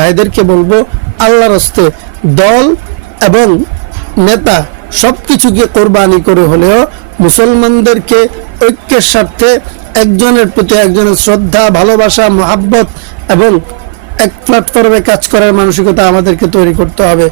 ভাইদেরকে বলবো, আল্লাহর হস্তে দল এবং নেতা সবকিছুকে কোরবানি করে হলেও মুসলমানদেরকে ঐক্যের স্বার্থে একজনের প্রতি একজনের শ্রদ্ধা, ভালোবাসা, মহাব্বত এবং এক প্ল্যাটফর্মে কাজ করার মানসিকতা আমাদেরকে তৈরি করতে হবে।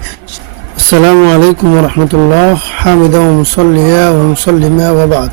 আসসালামু আলাইকুম ওয়া রাহমাতুল্লাহ। হামিদা ওয়া মুসাল্লিয়া ওয়া মুসাল্লিমা ওয়া বা'দ।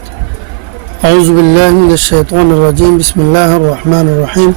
আউযু বিল্লাহি মিনাশ শাইতানির রাজীম। বিসমিল্লাহির রহমানির রহিম।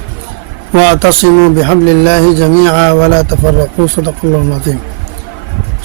ওয়াতাসিমু বিহাবলিল্লাহি জামিআ ওয়া লা তাফাররাকু। সাদাকাল্লাহুল আযীম।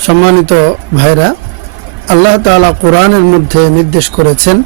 সম্মানিত ভাইরা, আল্লাহ তাআলা কোরআনের মধ্যে নির্দেশ করেছেন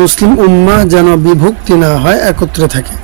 মুসলিম উম্মাহ যেন বিভক্তি না হয়, একত্রে থাকে।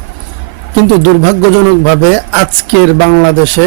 কিন্তু দুর্ভাগ্যজনকভাবে আজকের বাংলাদেশে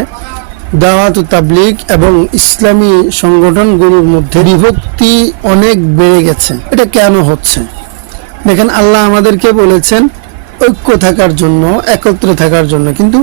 দাওয়াত ও তাবলীগ এবং ইসলামী সংগঠনগুলোর মধ্যে বিভক্তি অনেক বেড়ে গেছে। এটা কেন হচ্ছে? দেখেন, আল্লাহ আমাদেরকে বলেছেন ঐক্য থাকার জন্য, একত্রে থাকার জন্য, কিন্তু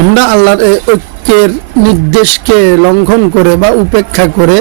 আমরা আল্লাহর এই ঐক্যের নির্দেশকে লঙ্ঘন করে বা উপেক্ষা করে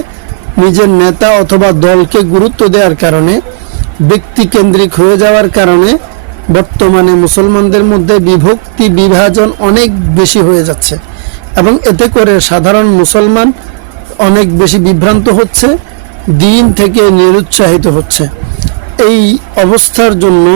নিজের নেতা অথবা দলকে গুরুত্ব দেওয়ার কারণে, ব্যক্তিকেন্দ্রিক হয়ে যাওয়ার কারণে বর্তমানে মুসলমানদের মধ্যে বিভক্তি, বিভাজন অনেক বেশি হয়ে যাচ্ছে এবং এতে করে সাধারণ মুসলমান অনেক বেশি বিভ্রান্ত হচ্ছে, দিন থেকে নিরুৎসাহিত হচ্ছে। এই অবস্থার জন্য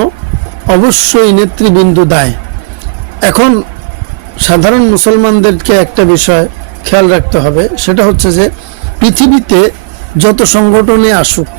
অবশ্যই নেতৃবৃন্দ দায়ী। এখন সাধারণ মুসলমানদেরকে একটা বিষয় খেয়াল রাখতে হবে, সেটা হচ্ছে যে পৃথিবীতে যত সংগঠনে আসুক,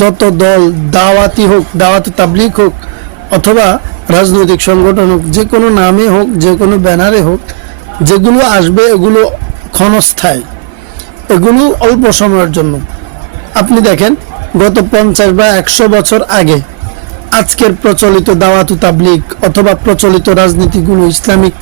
যত দল, দাওয়াতি হোক, দাওয়াতি তাবলীগ হোক অথবা রাজনৈতিক সংগঠন হোক, যে কোনো নামে হোক, যে কোনো ব্যানারে হোক, যেগুলো আসবে এগুলো ক্ষণস্থায়ী, এগুলো অল্প সময়ের জন্য। আপনি দেখেন, গত 50 বা 100 বছর আগে আজকের প্রচলিত দাওয়াত তাবলীগ অথবা প্রচলিত রাজনীতিগুলো, ইসলামিক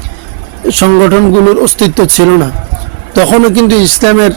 সংগঠনগুলোর অস্তিত্ব ছিল না। তখনও কিন্তু ইসলামের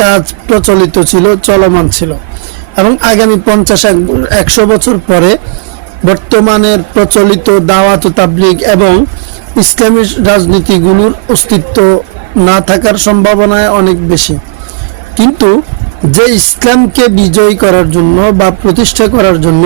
কাজ প্রচলিত ছিল, চলমান ছিল, এবং আগামী 50-100 বছর পরে বর্তমানের প্রচলিত দাওয়াত তাবলীগ এবং ইসলামী রাজনীতিগুলোর অস্তিত্ব না থাকার সম্ভাবনা অনেক বেশি। কিন্তু যে ইসলামকে বিজয়ী করার জন্য বা প্রতিষ্ঠা করার জন্য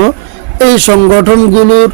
এই সংগঠনগুলোর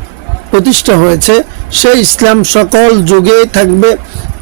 প্রতিষ্ঠা হয়েছে, সেই ইসলাম সকল যুগেই থাকবে।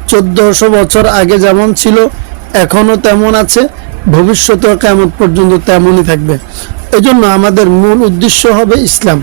1400 বছর আগে যেমন ছিল এখনও তেমন আছে, ভবিষ্যতেও কিয়ামত পর্যন্ত তেমনই থাকবে। এজন্য আমাদের মূল উদ্দেশ্য হবে ইসলাম,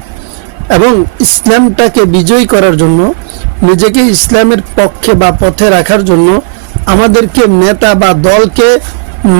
এবং ইসলামটাকে বিজয়ী করার জন্য, নিজেকে ইসলামের পক্ষে বা পথে রাখার জন্য আমাদেরকে নেতা বা দলকে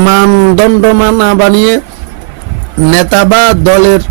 মানদণ্ড না বানিয়ে, নেতা বা দলের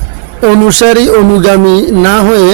অনুসারী অনুগামী না হয়ে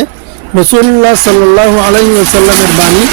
রাসূলুল্লাহ সাল্লাল্লাহু আলাইহি ওয়াসাল্লামের বাণী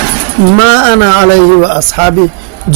মা আনা আলাইহি ওয়া আসহাবি,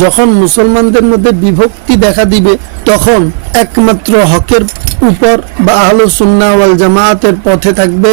যখন মুসলমানদের মধ্যে বিভক্তি দেখা দিবে তখন একমাত্র হকের উপর বা আহলুস সুন্নাহ ওয়াল জামাআতের পথে থাকবে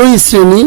ওই শ্রেণী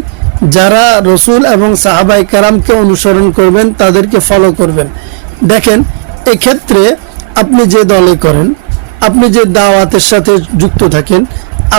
যারা রসুল এবং সাহাবায়ে কেরামকে অনুসরণ করবেন, তাদেরকে ফলো করবেন। দেখেন, এক্ষেত্রে আপনি যে দলে করেন, আপনি যে দাওয়াতের সাথে যুক্ত থাকেন,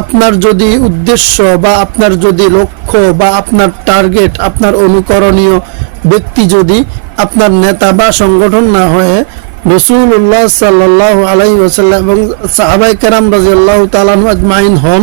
আপনার যদি উদ্দেশ্য বা আপনার যদি লক্ষ্য বা আপনার টার্গেট, আপনার অনুকরণীয় ব্যক্তি যদি আপনার নেতা বা সংগঠন না হয়ে রাসূলুল্লাহ সাল্লাল্লাহু আলাইহি ওয়াসাল্লাম এবং সাহাবায়ে কেরাম রাদিয়াল্লাহু তাআলা আনহুম আজমাইন হন,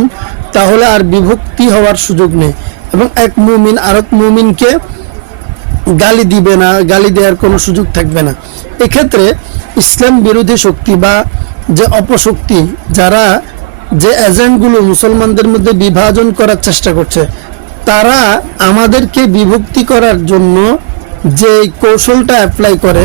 তাহলে আর বিভক্তি হওয়ার সুযোগ নেই, এবং এক মুমিন আরেক মুমিনকে গালি দিবে না, গালি দেওয়ার কোনো সুযোগ থাকবে না। এক্ষেত্রে ইসলাম বিরোধী শক্তি বা যে অপশক্তি, যারা যে এজেন্টগুলো মুসলমানদের মধ্যে বিভাজন করার চেষ্টা করছে, তারা আমাদেরকে বিভক্তি করার জন্য যে কৌশলটা অ্যাপ্লাই করে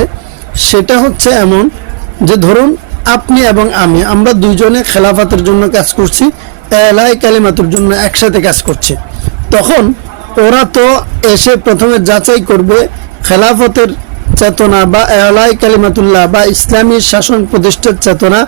সেটা হচ্ছে এমন যে, ধরুন আপনি এবং আমরা দুইজনে খেলাফতের জন্য কাজ করছি, এলাই কালিমাতুর জন্য একসাথে কাজ করছি। তখন ওরা তো এসে প্রথমে যাচাই করবে খেলাফতের চেতনা বা এলাই কালিমাতুল্লাহ বা ইসলামী শাসন প্রতিষ্ঠার চেতনা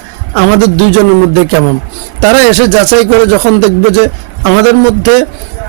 আমাদের দুইজনের মধ্যে কেমন। তারা এসে যাচাই করে যখন দেখবে যে আমাদের মধ্যে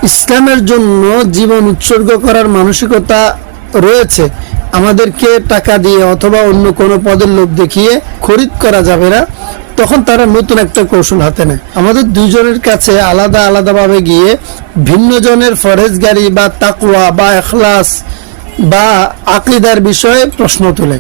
ইসলামের জন্য জীবন উৎসর্গ করার মানসিকতা রয়েছে, আমাদেরকে টাকা দিয়ে অথবা অন্য কোনো পদের লোভ দেখিয়ে খরিদ করা যাবে না, তখন তারা নতুন একটা কৌশল হাতে নেয়। আমাদের দুইজনের কাছে আলাদা আলাদাভাবে গিয়ে ভিন্ন জনের ফরজগারি বা তাকওয়া বা ইখলাস বা আকীদার বিষয়ে প্রশ্ন তোলে,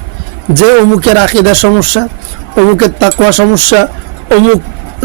যে অমুকের আকীদার সমস্যা, অমুকের তাকওয়া সমস্যা, অমুক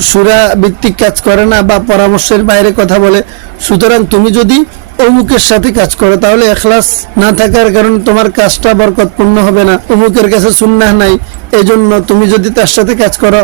সূরা ভিত্তিক কাজ করে না বা পরামর্শের বাইরে কথা বলে, সুতরাং তুমি যদি অমুকের সাথে কাজ করো, তাহলে ইখলাস না থাকার কারণে তোমার কাজটা বরকতপূর্ণ হবে না। অমুকের কাছে সুন্নাহ নাই, এই জন্য তুমি যদি তার সাথে কাজ করো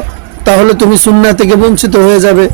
তাহলে তুমি সুন্নাহ থেকে বঞ্চিত হয়ে যাবে।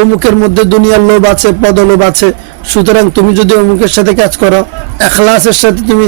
অমুকের মধ্যে দুনিয়ার লোভ আছে, পদলোভ আছে, সুতরাং তুমি যদি অমুকের সাথে কাজ করো ইখলাসের সাথে তুমি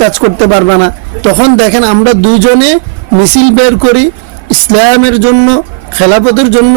কাজ করতে পারবে না। তখন দেখেন আমরা দুইজনে মিছিল বের করি ইসলামের জন্য, খেলাফতের জন্য,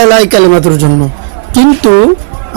এলাই কালিমাতুর জন্য, কিন্তু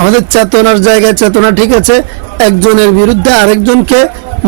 আমাদের চেতনার জায়গায় চেতনা ঠিক আছে, একজনের বিরুদ্ধে আরেকজনকে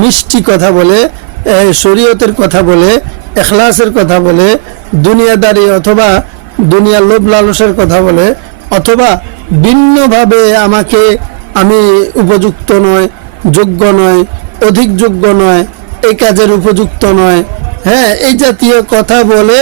মিষ্টি কথা বলে, শরীয়তের কথা বলে, ইখলাসের কথা বলে, দুনিয়াদারি অথবা দুনিয়ার লোভ লালসের কথা বলে, অথবা ভিন্নভাবে আমি উপযুক্ত নয়, যোগ্য নয়, অধিক যোগ্য নয়, এই কাজের উপযুক্ত নয়, হ্যাঁ, এই জাতীয় কথা বলে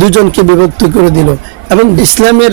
দুজনকে বিভক্ত করে দিল। এবং ইসলামের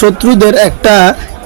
শত্রুদের একটা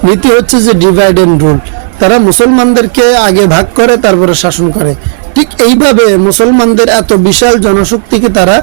নীতি হচ্ছে যে ডিভাইড এন্ড রুল, তারা মুসলমানদেরকে আগে ভাগ করে তারপরে শাসন করে। ঠিক এইভাবে মুসলমানদের এত বিশাল জনশক্তিকে তারা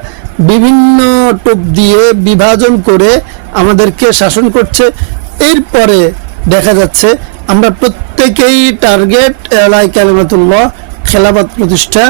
বিভিন্ন টোপ দিয়ে বিভাজন করে আমাদেরকে শাসন করছে। এরপরে দেখা যাচ্ছে আমরা প্রত্যেকেই টার্গেট এলাই কালিমাতুল্লাহ, খেলাফত প্রতিষ্ঠা,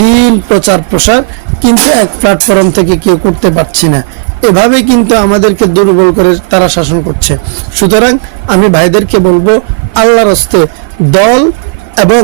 দিন প্রচার প্রসার, কিন্তু এক প্ল্যাটফর্ম থেকে কেউ করতে পারছি না। এভাবে কিন্তু আমাদেরকে দুর্বল করে তারা শাসন করছে। সুতরাং আমি ভাইদেরকে বলবো, আল্লাহর হস্তে দল এবং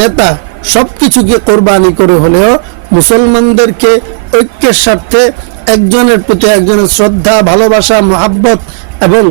নেতা সবকিছুকে কোরবানি করে হলেও মুসলমানদেরকে ঐক্যের স্বার্থে একজনের প্রতি একজনের শ্রদ্ধা, ভালোবাসা, মহাব্বত এবং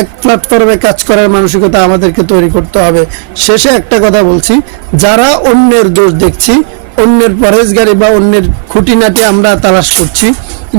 এক প্ল্যাটফর্মে কাজ করার মানসিকতা আমাদেরকে তৈরি করতে হবে। শেষে একটা কথা বলছি, যারা অন্যের দোষ দেখছি, অন্যের পরহেজগারি বা অন্যের খুঁটিনাটি আমরা তালাশ করছি,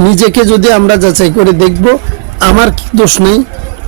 নিজেকে যদি আমরা যাচাই করে দেখব আমার কি দোষ নেই,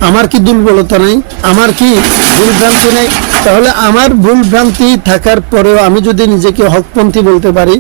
আমার কি দুর্বলতা নেই, আমার কি ভুলভ্রান্তি নেই, তাহলে আমার ভুলভ্রান্তি থাকার পরেও আমি যদি নিজেকে হকপন্থী বলতে পারি,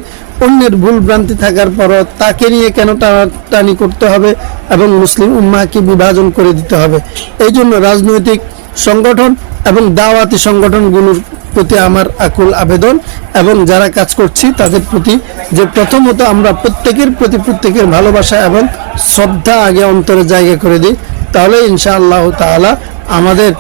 অন্যের ভুলভ্রান্তি থাকার পরও তাকে নিয়ে কেন টানাটানি করতে হবে এবং মুসলিম উম্মাহকে বিভাজন করে দিতে হবে? এই জন্য রাজনৈতিক সংগঠন এবং দাওয়াতি সংগঠনগুলোর প্রতি আমার আকুল আবেদন, এবং যারা কাজ করছি তাদের প্রতি যে প্রথমত আমরা প্রত্যেকের প্রতি প্রত্যেকের ভালোবাসা এবং শ্রদ্ধা আগে অন্তরে জায়গা করে দিই, তাহলে ইনশাআল্লাহ তাআলা আমাদের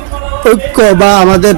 ঐক্য বা আমাদের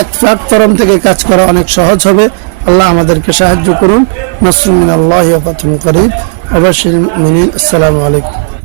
এক প্ল্যাটফর্ম থেকে কাজ করা অনেক সহজ হবে। আল্লাহ আমাদেরকে সাহায্য করুন। নাসরুম মিনাল্লাহি ওয়া ফাতহুন করিব। ওয়া বাশশিরিল মুমিনিন। আসসালামু আলাইকুম।